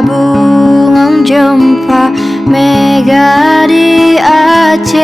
Bungong jempa mega di Aceh.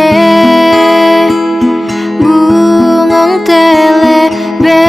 Bungong telebe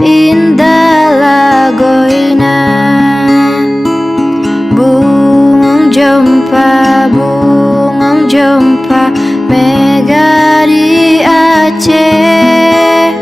indah lagoina. Bungong jempa mega di Aceh.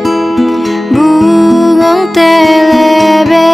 Bungong telebe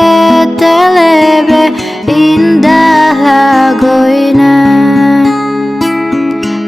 indah lagoina.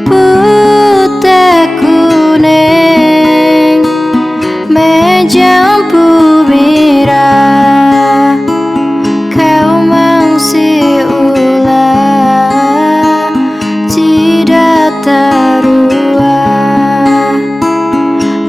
Putih kuning menjampu merah, kau mangsi ulah tidak terua.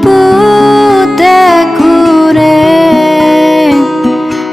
Putih kuning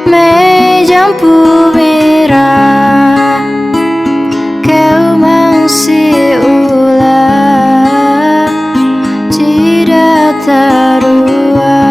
menjampu merah, kau mangsi ulah tidak terua.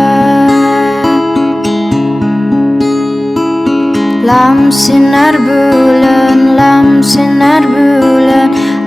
Lam sinar bulan,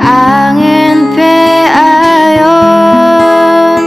angin pe ayon.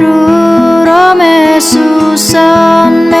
Ruro mesuson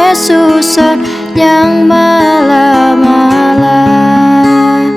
yang malam-malam.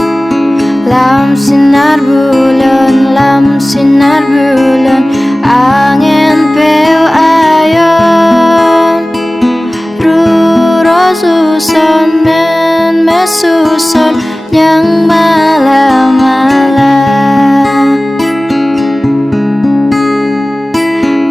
Lam sinar bulan, angin pe ayon. Ruro suson mesuson yang malam-malam.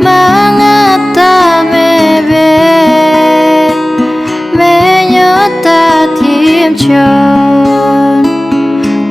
Mangata mebe menyota timcon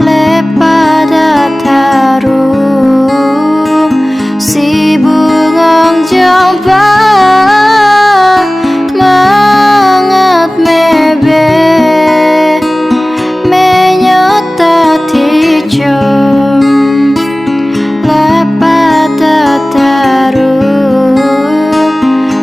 lepada tarum si bungong jempa. Mangat mebe menyota timcon lepada tarum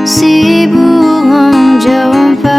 si bungong jempa.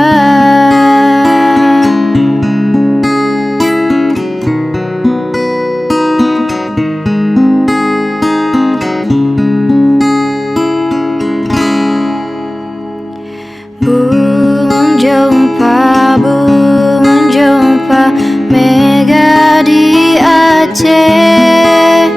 Bungong jempa mega di Aceh.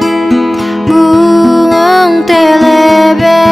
Bungong telebe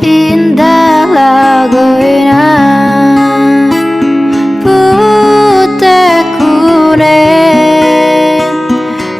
indah lagoina. Putih kuning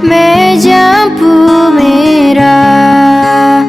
menjampu merah,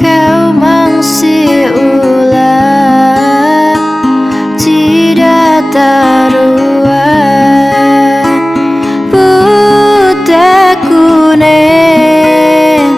kau mangsi ulah tidak terua. Putih kuning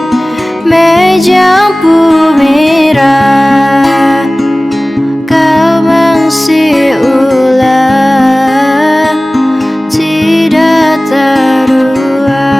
menjampu merah, kau mangsi ulah tidak terua.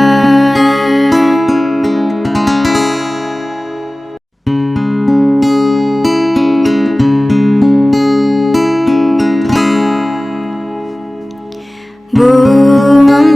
Bungong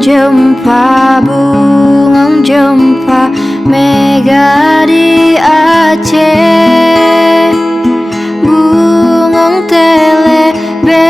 jempa mega di Aceh. Bungong telebe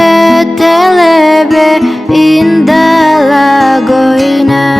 indah lagoina.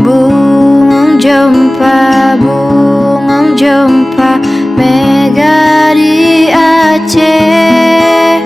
Bungong jempa mega di Aceh.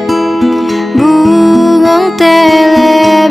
Bungong telebe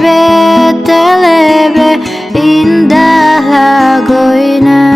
indah lagoina.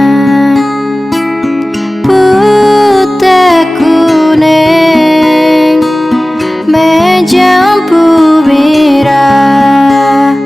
Putih kuning menjampu merah,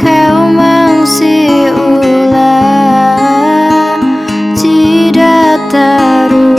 kau mangsi ulah tidak terua.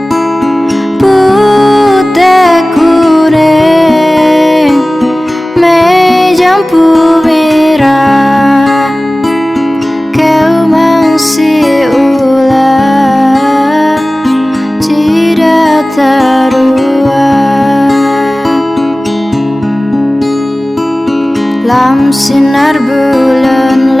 lam sinar bulan,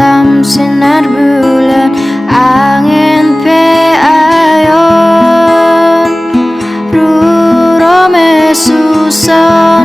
angin pe ayon, ruro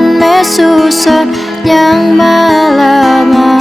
mesuson yang malam-malam.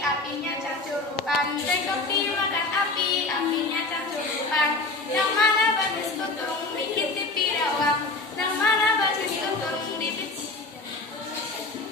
Apinya cangcurukan, tengok dimakan api, apinya cangcurukan. Yang mana bagus kutung bikin TV rawang, yang mana bagus kutung bikin.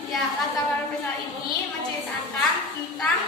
Ya, kata Warpesa ini menceritakan tentang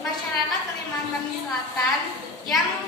masyarakat Kalimantan Selatan yang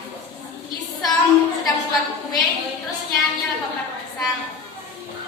iseng sedang buat kue, terus nyanyi lagu pisang.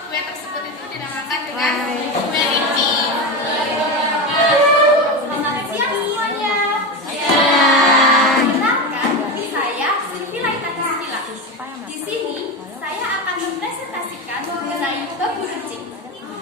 Kue tersebut itu dinamakan dengan kue rinci.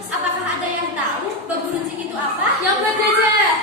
Apakah ada yang tahu bambu runcing itu apa? Yang berjejak.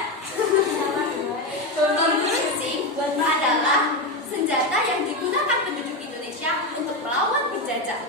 Bambu runcing adalah senjata yang digunakan penduduk Indonesia untuk melawan penjajah.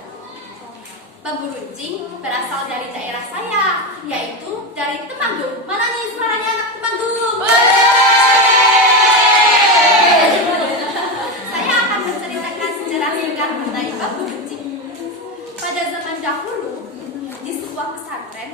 Bambu runcing berasal dari daerah saya, yaitu dari Temanggung. Mana nih suaranya anak Temanggung? Saya akan menceritakan sejarah singkat mengenai bambu runcing. Pada zaman dahulu, di sebuah pesantren,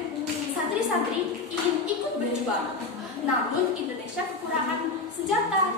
santri-santri ingin ikut berjuang. Namun Indonesia kekurangan senjata.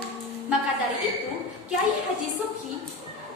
Maka dari itu, Kiai Haji Subhi,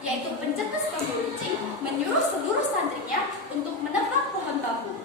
yaitu pencetus bambu runcing, menyuruh seluruh santrinya untuk menebang pohon bambu.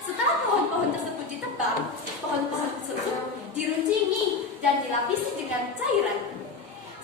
Setelah pohon-pohon tersebut ditebang, pohon-pohon tersebut diruncingi dan dilapisi dengan cairan.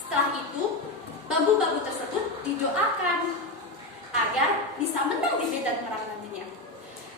Setelah itu, bambu-bambu tersebut didoakan agar bisa menang di medan perang nantinya.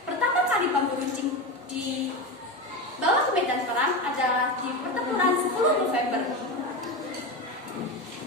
Pertama kali bambu runcing dibawa ke medan perang adalah di pertempuran 10 November.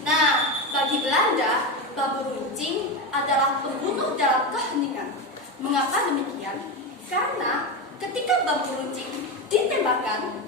Nah, bagi Belanda, bambu runcing adalah pembunuh dalam keheningan. Mengapa demikian? Karena ketika bambu runcing ditembakkan,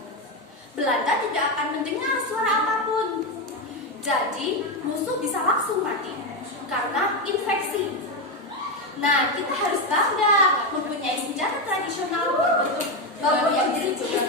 Belanda tidak akan mendengar suara apapun. Jadi, musuh bisa langsung mati karena infeksi. Nah, kita harus bangga mempunyai senjata tradisional berbentuk bambu yang dirincing.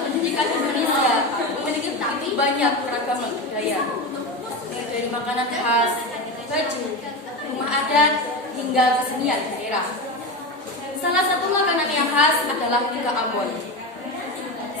Pendidikan Indonesia memiliki banyak keragaman budaya, dari makanan khas, baju, rumah adat, hingga kesenian daerah. Salah satu makanan yang khas adalah iga Ambon.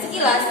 Sekilas,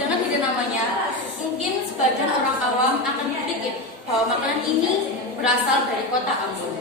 dengan tidak namanya, mungkin sebagian orang awam akan berpikir bahwa makanan ini berasal dari kota Ambon.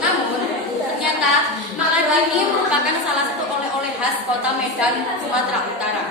Namun, ternyata makanan ini merupakan salah satu oleh-oleh khas kota Medan, Sumatera Utara.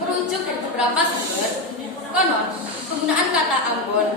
Merujuk dari beberapa sumber, konon penggunaan kata Ambon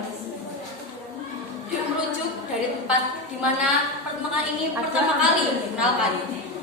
merujuk dari tempat di mana makanan ini pertama kali dikenalkan,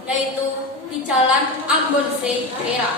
yaitu di Jalan Ambonsey Daerah.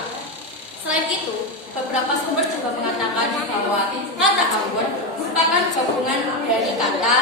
Selain itu, beberapa sumber juga mengatakan bahwa kata Ambon merupakan gabungan dari kata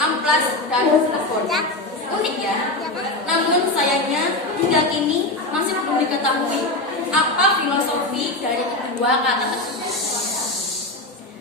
amplas dan Ambon. Unik ya? Namun sayangnya hingga kini masih belum diketahui apa filosofi dari kedua kata tersebut.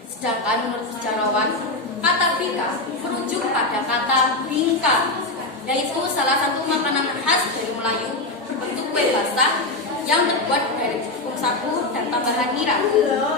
Sedangkan menurut sejarawan, kata bika merujuk pada kata bingka, yaitu salah satu makanan khas dari Melayu berbentuk kue basah yang terbuat dari tepung sagu dan tambahan nira,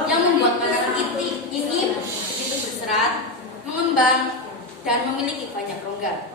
yang membuat makanan ini begitu berserat, mengembang, dan memiliki banyak rongga.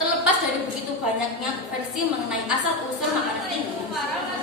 Terlepas dari begitu banyaknya versi mengenai asal-usul makanan ini,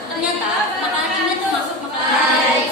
ternyata makanan ini termasuk makanan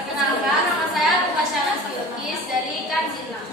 Kenalkan, nama saya Tukasyana Silkis dari Kanjina.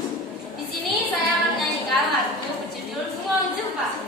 Di sini saya akan menyanyikan lagu berjudul Wong Jempa.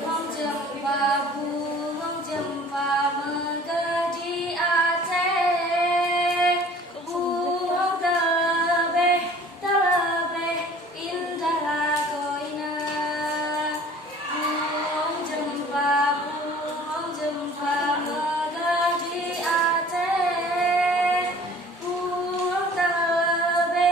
Wong Jempa bu, Wong Jempa menggadi Aceh. Wong telebeh indah lakoina.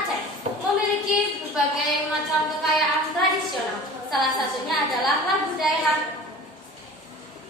Aceh memiliki berbagai macam kekayaan tradisional. Salah satunya adalah lagu daerah.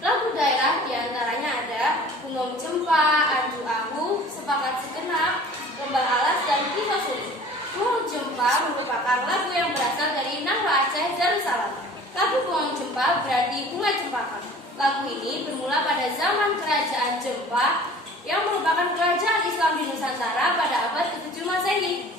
Lagu daerah diantaranya ada Bungong Jempa, Adu Ahu, Sepakat Segenap, Lembah Alas, dan Kiva Sulit. Bungong Jempa merupakan lagu yang berasal dari Nangro Aceh Darussalam. Lagu Bungong Jempa berarti bunga cempaka. Lagu ini bermula pada zaman Kerajaan Jempa yang merupakan kerajaan Islam di Nusantara pada abad ke-7 Masehi.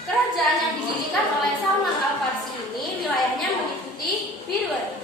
Kerajaan yang didirikan oleh Salman Al-Farsi ini wilayahnya meliputi Biruan.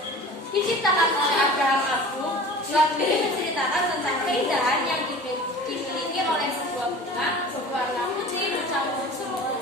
Diciptakan oleh Abraham Abdu, lagu ini menceritakan tentang keindahan yang dimiliki oleh sebuah bunga berwarna putih bercampur semua.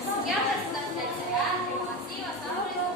Sekian presentasi dari saya. Terima kasih. Wassalamualaikum.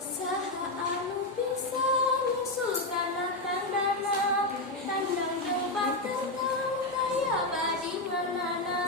Saha anu bisa ngusulkan tandana tandang gempa tentang kaya badi manana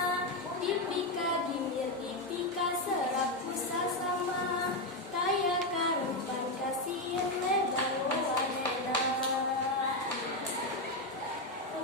dipika gimbir dipika serap pusat sama kaya karumpan kasih lebar wanena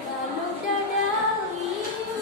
baluk dadali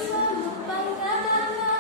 baluk pangkadana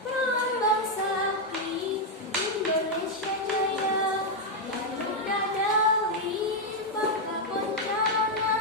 perlombang sapi Indonesia Jaya baluk dadali bangka koncana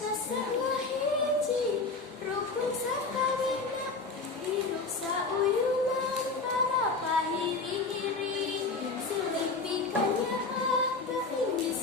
kesenggah hiji rukun sakawina hidup sauyunan para pahiri-hiri silih pikannya ke Inggris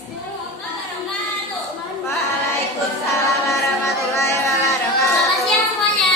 Waalaikumsalam warahmatullahi wabarakatuh. Selamat siang semuanya.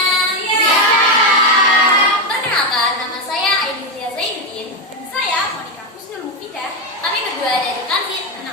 Perkenalkan, nama saya Ainudya Zainuddin. Saya Monika Husnul Mufidah. Kami berdua dari Kantin 6.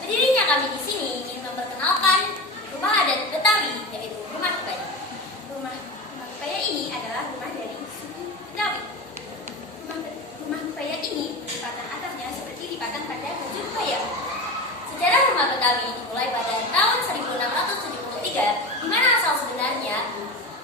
Berdirinya kami di sini ingin memperkenalkan rumah adat Betawi, yaitu rumah kebaya. Rumah kebaya ini adalah rumah dari suku Betawi. Rumah kebaya ini lipatan atapnya seperti lipatan pada baju kebaya. Sejarah rumah Betawi dimulai pada tahun 1673, di mana asal sebenarnya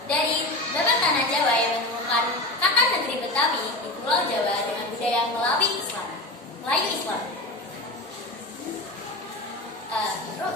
dari babat tanah Jawa yang menemukan kata negeri Betawi di Pulau Jawa dengan budaya Melayu Islam.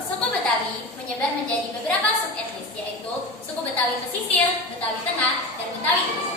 Suku Betawi menyebar menjadi beberapa subetnis, yaitu suku Betawi Pesisir, Betawi Tengah, dan Betawi Utara.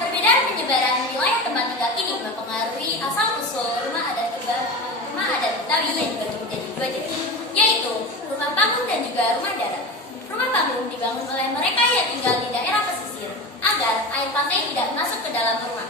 Perbedaan penyebaran wilayah tempat tinggal ini mempengaruhi asal-usul rumah adat Betawi yang dibagi menjadi dua jenis, yaitu rumah panggung dan juga rumah darat. Rumah panggung dibangun oleh mereka yang tinggal di daerah pesisir agar air pantai tidak masuk ke dalam rumah.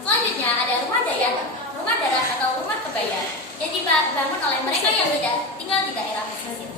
Selanjutnya ada rumah darat atau rumah kebaya yang dibangun oleh mereka yang tidak tinggal di daerah pesisir.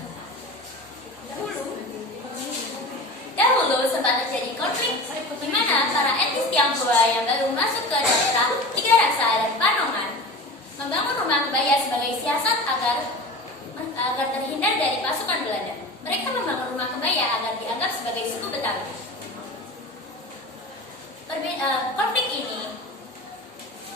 Dahulu sempat terjadi konflik di mana para etnis Tionghoa yang baru masuk ke daerah Tiga Raksa dan Panongan membangun rumah kebaya sebagai siasat agar terhindar dari pasukan Belanda. Mereka membangun rumah kebaya agar dianggap sebagai suku Betawi.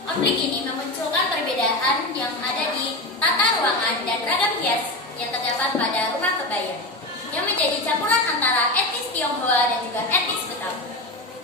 Konflik ini memunculkan perbedaan yang ada di tata ruangan dan ragam hias yang terdapat pada rumah kebaya, yang menjadi campuran antara etnis Tionghoa dan juga etnis Betawi.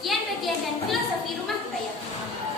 Bagian dan filosofi rumah kebaya.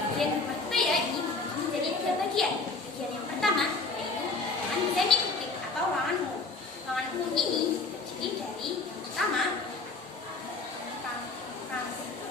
Bagian rumah kebaya ini menjadi 3 bagian. Bagian yang pertama yaitu ruangan semi publik atau ruangan umum. Ruangan umum ini terdiri dari yang pertama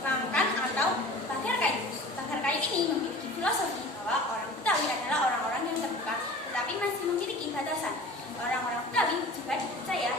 rangkan atau pagar kayu. Pagar kayu ini memiliki filosofi bahwa orang Betawi adalah orang-orang yang terbuka, tetapi masih memiliki batasan. Orang-orang Betawi juga dipercaya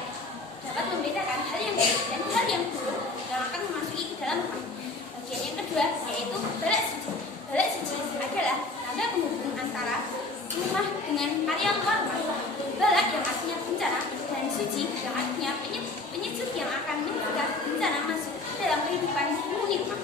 dapat membedakan hal yang baik dan hal yang buruk yang akan memasuki ke dalam rumah. Bagian yang kedua yaitu balak suci. Balak suci adalah tanda penghubung antara rumah dengan area luar rumah. Balak yang artinya bencana dan suci yang artinya penyejuk yang akan mencegah bencana masuk dalam kehidupan penghuni rumah.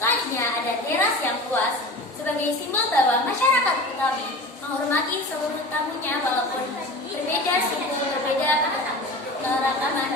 Selanjutnya ada teras yang luas sebagai simbol bahwa masyarakat Betawi menghormati seluruh tamunya walaupun berbeda suku, berbeda agama,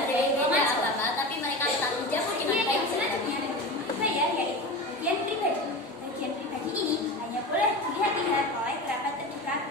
tapi mereka tetap menjamu dengan baik. Selanjutnya kebaya yaitu bagian pribadi. Bagian pribadi ini hanya boleh dilihat-lihat oleh kerabat terdekat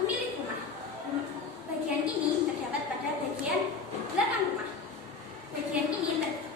pemilik rumah. Bagian ini terdapat pada bagian belakang rumah. Bagian ini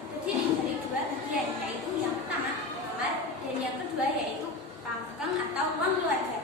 terdiri dari 2 bagian, yaitu yang pertama kamar dan yang kedua yaitu pangkeng atau ruang keluarga.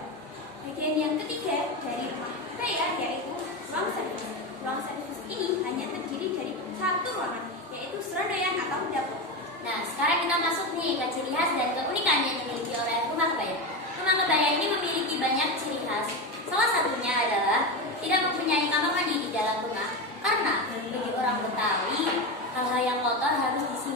Bagian yang ketiga dari rumah kebaya yaitu ruang servis. Ruang servis ini hanya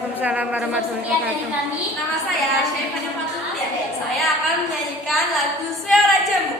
Waalaikumsalam warahmatullahi Sekian dari wabarakatuh. kami. Nama saya Syaifanya Fatulya. Saya akan menyanyikan lagu Suara Jamu.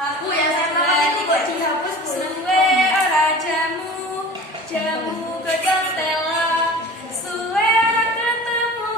Aku yang saya itu kok dihapus Suara Jamu, jamu ketela. Suara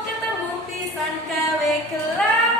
ketemu pisan gawe gelap.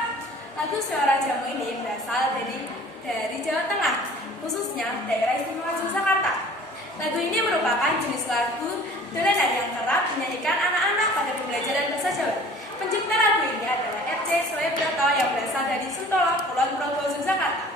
Lagu Suara Jamu ini berasal dari Jawa Tengah, khususnya daerah istimewa Yogyakarta. Lagu ini merupakan jenis lagu dolanan yang kerap dinyanyikan anak-anak pada pembelajaran bahasa Jawa. Pencipta lagu ini adalah R.C. Soebroto yang berasal dari Sentolo, Kulon Progo, Yogyakarta.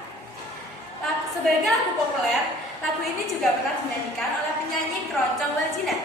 Sebagai lagu populer, lagu ini juga pernah dinyanyikan oleh penyanyi Keroncong Waljina.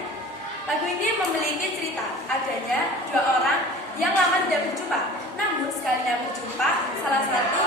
Lagu ini memiliki cerita adanya dua orang yang lama tidak berjumpa, namun sekalinya berjumpa, salah satu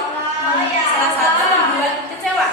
membuat kecewa.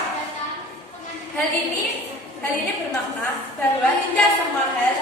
Hal ini bermakna bahwa tidak semua hal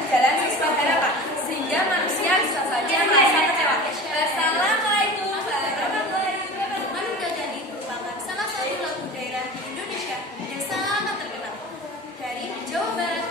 berjalan sesuai harapan, sehingga manusia bisa saja merasa kecewa. Assalamualaikum warahmatullahi wabarakatuh. Manu Dadani merupakan salah satu lagu daerah di Indonesia yang sangat terkenal. Dari Jawa Barat,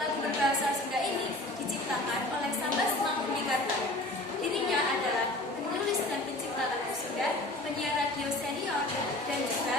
lagu berbahasa Sunda ini diciptakan oleh Sambas Mangkudikarta. Dirinya adalah penulis dan pencipta lagu Sunda, penyiar radio senior, dan juga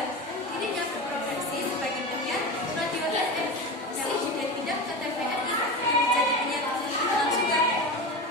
dirinya berprofesi sebagai penyiar radio FM yang sudah pindah ke TVRI yang menjadi penyiar dalam Sunda.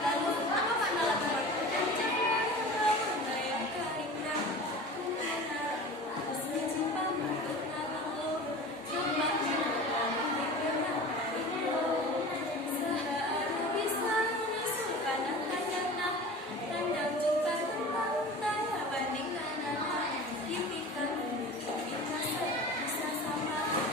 Lalu apa makna lagu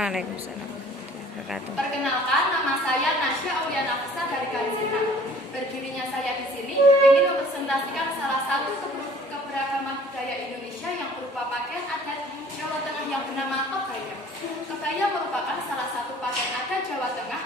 Waalaikumsalam warahmatullahi wabarakatuh. Perkenalkan, nama saya Nasya Auliana Nafisa dari Kalisina. Berdirinya saya di sini ingin mempresentasikan salah satu keberagaman budaya Indonesia yang berupa pakaian adat Jawa Tengah yang bernama kebaya. Kebaya merupakan salah satu pakaian adat Jawa Tengah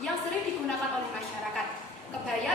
yang sering digunakan oleh masyarakat. Kebaya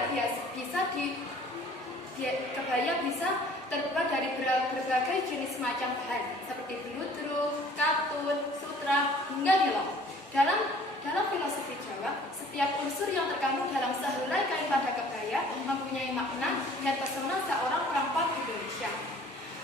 bisa terbuat dari berbagai jenis macam bahan seperti beludru, katun, sutra, hingga nilon. Dalam filosofi Jawa, setiap unsur yang terkandung dalam sehelai kain pada kebaya mempunyai makna dan pesona seorang perempuan Indonesia.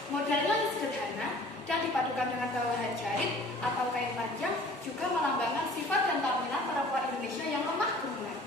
Modelnya yang sederhana dan dipadukan dengan bawahan jarit atau kain panjang juga melambangkan sifat dan tampilan perempuan Indonesia yang lemah gemulai.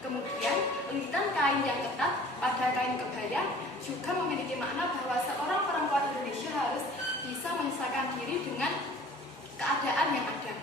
Kemudian, lilitan kain yang ketat pada kain kebaya juga memiliki makna bahwa seorang perempuan Indonesia harus bisa menyesuaikan diri dengan keadaan yang ada.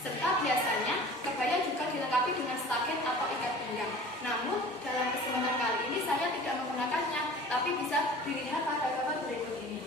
Serta biasanya, kebaya juga dilengkapi dengan staket atau ikat pinggang. Namun, dalam kesempatan kali ini saya tidak menggunakannya, tapi bisa dilihat pada gambar berikut ini.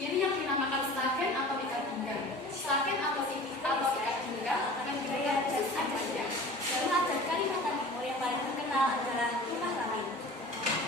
Ini yang dinamakan staket atau ikat pinggang. Staket atau ikat pinggang akan gaya khusus saja. Lalu ada Kalimantan Timur yang paling terkenal adalah Rumah Lamin.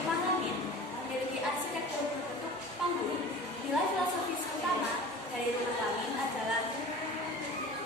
Rumah Lamin memiliki arsitektur berbentuk panggung. Nilai filosofis utama dari Rumah Lamin adalah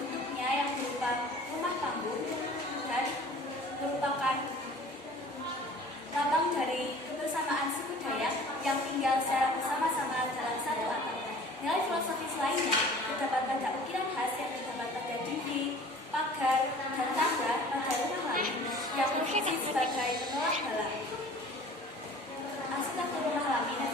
bentuknya yang berupa rumah panggung dan merupakan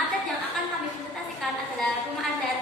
adat yang akan kami presentasikan adalah rumah adat.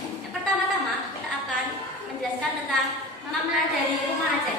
Yang pertama-tama kita akan menjelaskan tentang makna dari rumah adat.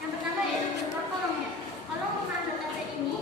Yang pertama yaitu bentuk kolongnya. Kolong rumah adat Aceh ini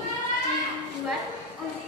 dibuat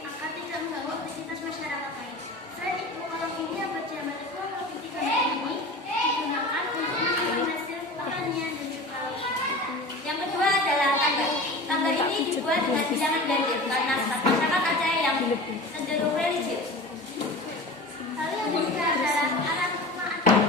agar tidak mengganggu aktivitas masyarakat lain. Selain itu, kolong ini yang berdiameter 2,3 meter ini digunakan untuk mengukur hasil pertanian dan juga laut. Yang kedua adalah tangga. Tangga ini dibuat dengan bilangan ganjil karena masyarakat Aceh yang cenderung religius. Lalu yang ketiga adalah arah rumah adat.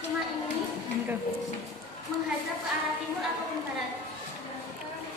Rumah ini menghadap ke arah timur ataupun barat.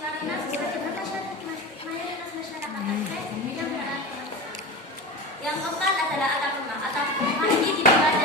Karena sebagian mayoritas masyarakat Aceh yang berada. Yang keempat adalah atap rumah. Atap rumah ini dibuat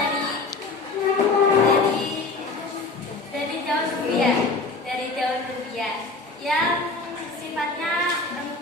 dari daun rubia yang sifatnya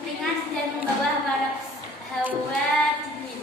ringan dan membawa hawa dingin.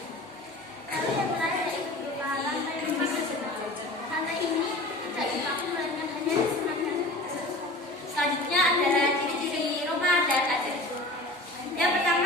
Lalu yang terakhir yaitu